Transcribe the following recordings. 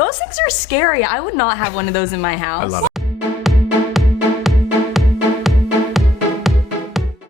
Those things are scary. I would not have one of those in my house. I love it.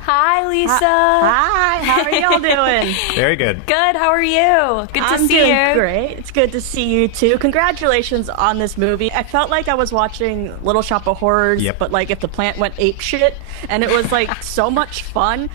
Hi, Lisa. Hi, how are y'all doing? Very good. Good, how are you? Good to I'm see doing you. great. It's good to see you too. Congratulations on this movie. I felt like I was watching Little Shop of Horrors, Yep. but like if the plant went ape shit, and it was like so much fun.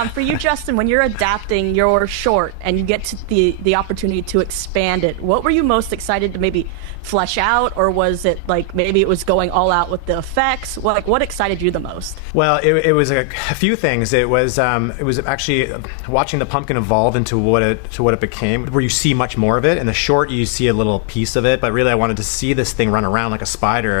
For you, Justin, when you're adapting your short and you get to the opportunity to expand it, what were you most excited to maybe flesh out, or was it like maybe it was going all out with the effects? Like, what excited you the most? Well, it was a few things. It was actually watching the pumpkin evolve into what it became, where you see much more of it. In the short, you see a little piece of it, but really I wanted to see this thing run around like a spider,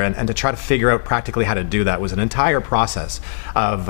and to try to figure out practically how to do that was an entire process of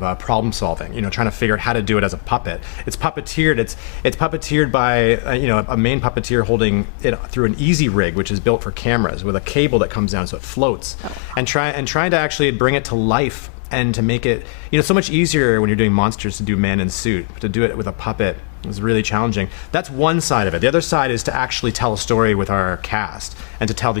problem solving. You know, trying to figure out how to do it as a puppet. It's puppeteered. It's puppeteered by a main puppeteer holding it through an easy rig, which is built for cameras with a cable that comes down so it floats, and trying to actually bring it to life and to make it, so much easier when you're doing monsters to do man in suit. To do it with a puppet is really challenging. That's one side of it. The other side is to actually tell a story with our cast and to tell the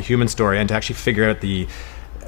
human story and to actually figure out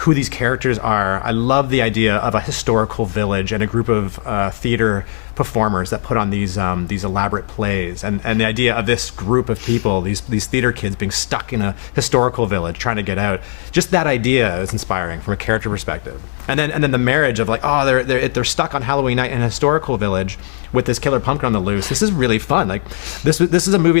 who these characters are. I love the idea of a historical village and a group of theater performers that put on these elaborate plays, and the idea of this group of people, these theater kids being stuck in a historical village trying to get out. Just that idea is inspiring from a character perspective. And then the marriage of like, oh, they're stuck on Halloween night in a historical village with this killer pumpkin on the loose. This is really fun. Like this is a movie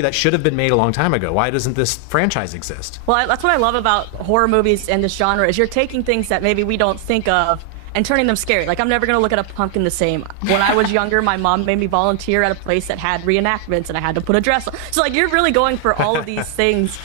that should have been made a long time ago. Why doesn't this franchise exist? Well, that's what I love about horror movies and this genre, is you're taking things that maybe we don't think of and turning them scary. Like, I'm never going to look at a pumpkin the same. When I was younger, my mom made me volunteer at a place that had reenactments, and I had to put a dress on. So, like, you're really going for all of these things.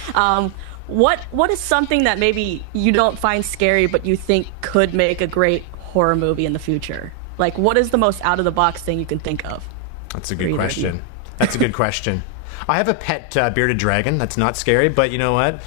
What is something that maybe you don't find scary, but you think could make a great horror movie in the future? Like, what is the most out-of-the-box thing you can think of? That's a good question. That's a good question. I have a pet bearded dragon. That's not scary, but you know what?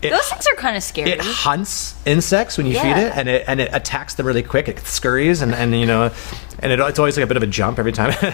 Those things are kind of scary. It hunts insects when you feed it, and it attacks them really quick. It scurries, and it's always like a bit of a jump every time. So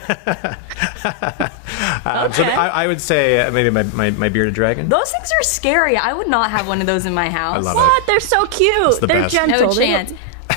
I would say maybe my bearded dragon. Those things are scary. I would not have one of those in my house. I love What? it. They're so cute. The They're best. gentle. No chance.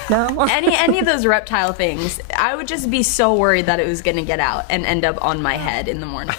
No. Any of those reptile things, I would just be so worried that it was going to get out and end up on my head in the morning.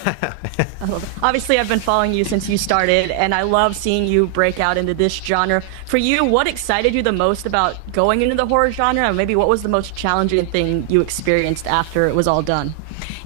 Obviously, I've been following you since you started, and I love seeing you break out into this genre. For you, what excited you the most about going into the horror genre? And maybe what was the most challenging thing you experienced after it was all done?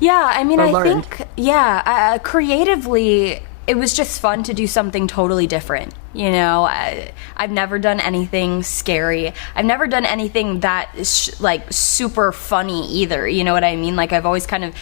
Yeah, I mean, Or I learned. think, creatively, it was just fun to do something totally different. I've never done anything scary. I've never done anything that is like super funny either. You know what I mean? Like, I've always kind of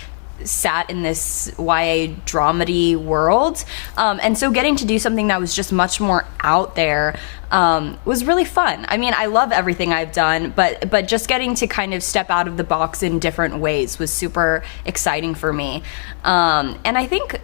sat in this YA dramedy world. And so getting to do something that was just much more out there was really fun. I mean, I love everything I've done, but just getting to kind of step out of the box in different ways was super exciting for me. And I think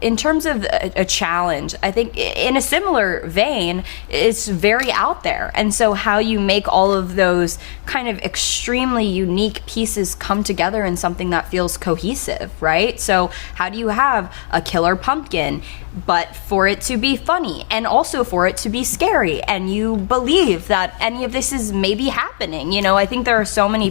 in terms of a challenge, I think in a similar vein, it's very out there. And so how you make all of those kind of extremely unique pieces come together in something that feels cohesive, right? So how do you have a killer pumpkin, but for it to be funny and also for it to be scary, and you believe that any of this is maybe happening? I think there are so many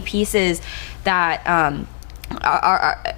pieces that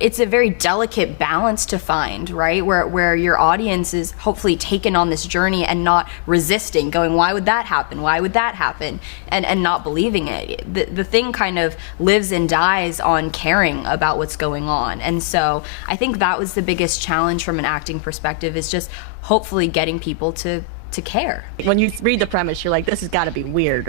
it's a very delicate balance to find, right? Where your audience is hopefully taken on this journey and not resisting, going, why would that happen? Why would that happen? And not believing it. The thing kind of lives and dies on caring about what's going on. And so I think that was the biggest challenge from an acting perspective, is just hopefully getting people to care. When you read the premise, you're like, this has got to be weird,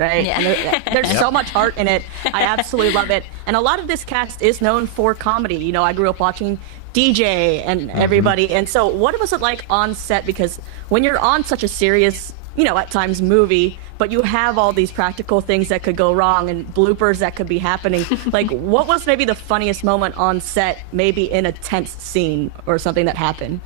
right? Yeah. And there's so much heart in it. I absolutely love it. And a lot of this cast is known for comedy. I grew up watching DJ and everybody. And so what was it like on set? Because when you're on such a serious, at times movie, but you have all these practical things that could go wrong and bloopers that could be happening. Like, what was maybe the funniest moment on set, maybe in a tense scene or something that happened?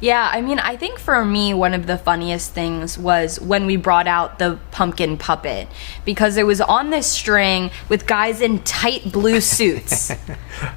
Yeah, I mean, I think for me, one of the funniest things was when we brought out the pumpkin puppet, because it was on this string with guys in tight blue suits.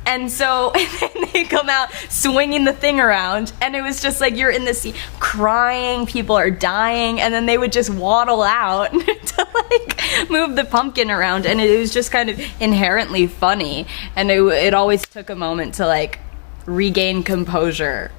And so and then they come out swinging the thing around, and it was just like you're in the scene crying, people are dying, and then they would just waddle out to like move the pumpkin around, and it was just kind of inherently funny, and it always took a moment to like regain composure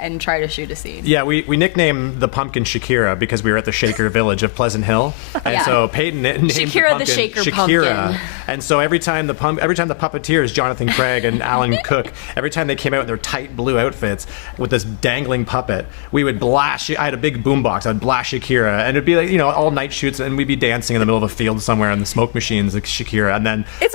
and try to shoot a scene. Yeah, we nicknamed the pumpkin Shakira because we were at the Shaker Village of Pleasant Hill, and Yeah. so Peyton named Shakira the the Shaker Shakira. pumpkin. And so every time the puppeteers, Jonathan Craig and Alan Cook, every time they came out in their tight blue outfits with this dangling puppet, we would blast. I had a big boombox. I'd blast Shakira, and it'd be like, all night shoots, and we'd be dancing in the middle of a field somewhere on the smoke machines like Shakira, and then It's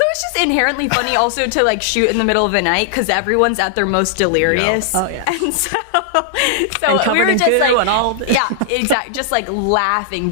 always just inherently funny also to like shoot in the middle of the night because everyone's at their most delirious. Yeah. Oh, yeah. And so And covered we were in just goo like, and all the- yeah, exactly, just like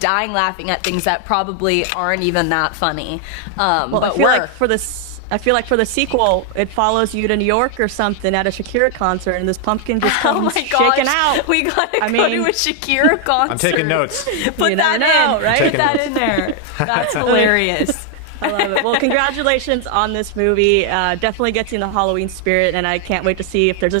dying laughing at things that probably aren't even that funny. Well, But I feel we're like for the sequel, it follows you to New York or something at a Shakira concert, and this pumpkin just oh comes my gosh, shaking out. we gotta go mean- to a Shakira concert. I'm taking notes. Put You that never know, in, right? Put Taking that notes. in there. That's hilarious. I love it. Well, congratulations on this movie. Definitely gets you in the Halloween spirit, and I can't wait to see if there's a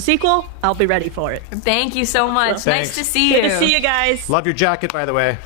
sequel. I'll be ready for it. Thank you so much. Thanks. Nice to see you. Good to see you guys. Love your jacket, by the way.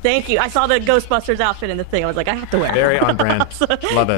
Thank you. I saw the Ghostbusters outfit in the thing. I was like, I have to wear it. Very on brand. Love it.